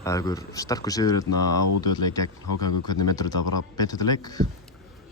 Það er einhver sterkur sigur á útivelli gegn Hákagangur. Hvernig metur þetta bara beint eftir leik?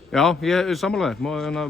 Já, ég er sammálaður.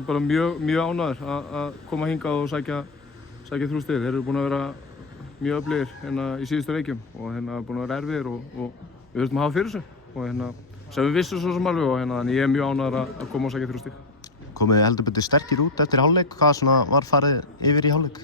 Bara mjög ánægður að koma hingað og sækja 3 stig. Þeir eru búin að vera mjög öflugir í síðustu leikjum og búin að vera erfiðir og við þurfum að hafa fyrir þessu. Og sem við vissum svo sem alveg og þannig ég er mjög ánægður að koma og sækja 3 stig. Komið heldur betur sterkir út eftir hálfleik. Hvað svona var farið yfir í hálfleik?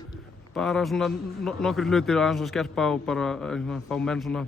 Bara svona nokkrir hlutir aðeins að skerpa og bara fá menn svona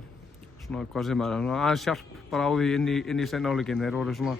hvað segir maður, aðeins sjarp bara á því inn í seinni hálfleikinn. Þeir voru svona,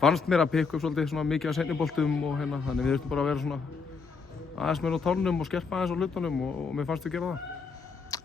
fannst mér að pikka upp svolítið svona mikið af seinni boltum og þannig við þurftum bara að vera svona aðeins meira á tánum og skerpa aðeins á hlutunum og mér fannst við gera það.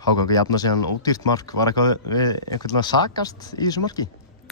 Hákagangur jafna síðan ódýrt mark. Var eitthvað við einhvern veginn að sakast í þessu marki?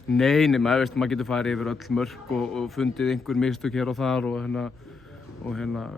Nei, maður getur farið yfir öll mörk og fundið einhver mistök hér og þar og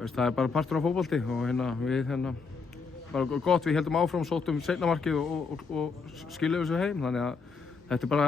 það er bara partur af fótbolti og við bara gott, við heldum áfram, sóttum seinna markið og skiluðum þessu heim, þannig að þetta er bara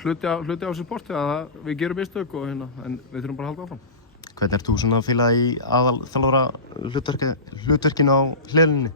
hluti á þessu sporti að við gerum mistök en við þurfum bara að halda áfram. Hvernig ert þú svona að fíla í aðalþjálfara hlutverkinu á hliðinni?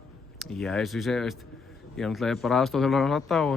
Já, eins og ég segi, ég er náttúrulega bara aðstoðarþjálfari þetta og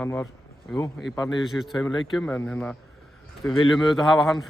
hann var, í banni í síðustu 2 leikjum en við viljum auðvitað hafa hann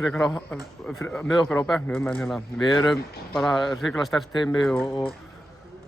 með okkur á bekknum en við erum bara hrikalega sterkt teymi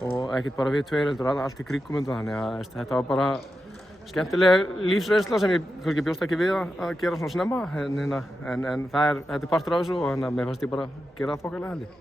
og ekkert bara við 2 heldur allt í kringum undan, þannig að þetta var bara skemmtileg lífsreynsla sem ég kannski bjóst ekki við að gera svona snemma en þetta er partur af þessu og mér fannst ég bara gera það þokkalega held ég.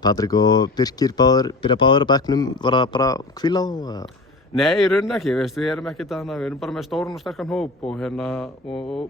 Patrik og Birkir byrja báðir á bekknum, var það bara hvíla á? Nei, í rauninni ekki, við erum ekkert við erum bara með stóran og sterkan hóp og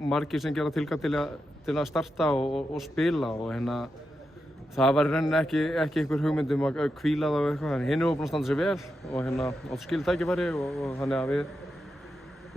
margir sem gera tilkall til að starta og spila og það var í rauninni ekki einhver hugmynd að hvíla það og eitthvað, en hinn eru búin að standa sig vel og áttu skil tækifæri og þannig að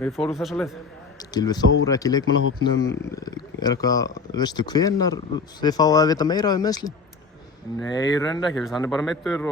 við fórum þessa leið. Gylfi Þór ekki í leikmannahópnum, er eitthvað, veistu hvenær þið fáið að vita meira meiðsli? Nei, í rauninni ekki, hann er bara meiddur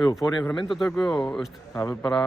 og fór í einhverja myndatöku og það hefur bara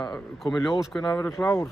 komið ljós hvenær það verður klár,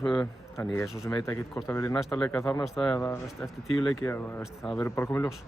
þannig ég svo sem veit ekki hvort það verður í næsta leik eða þarnæsta eða eftir 10 leiki, það verður bara komið ljós.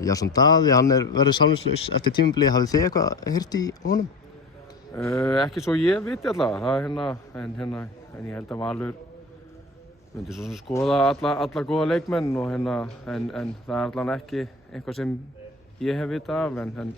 Jason Daði, hann verður samningslaus eftir tímabili, hafið þið eitthvað heyrt í honum? Ekki svo ég viti allavega, en ég held að Valur myndi svo sem skoða alla góða leikmenn en það er allavega ekki eitthvað sem ég hef vitað af, en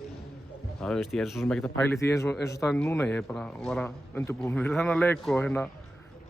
ég er svo sem ekkert að pæli því eins og staðinn núna, ég bara var að undirbúa mig fyrir þennan leik og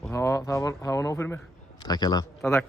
það var nóg fyrir mig. Takk hérlega. Takk.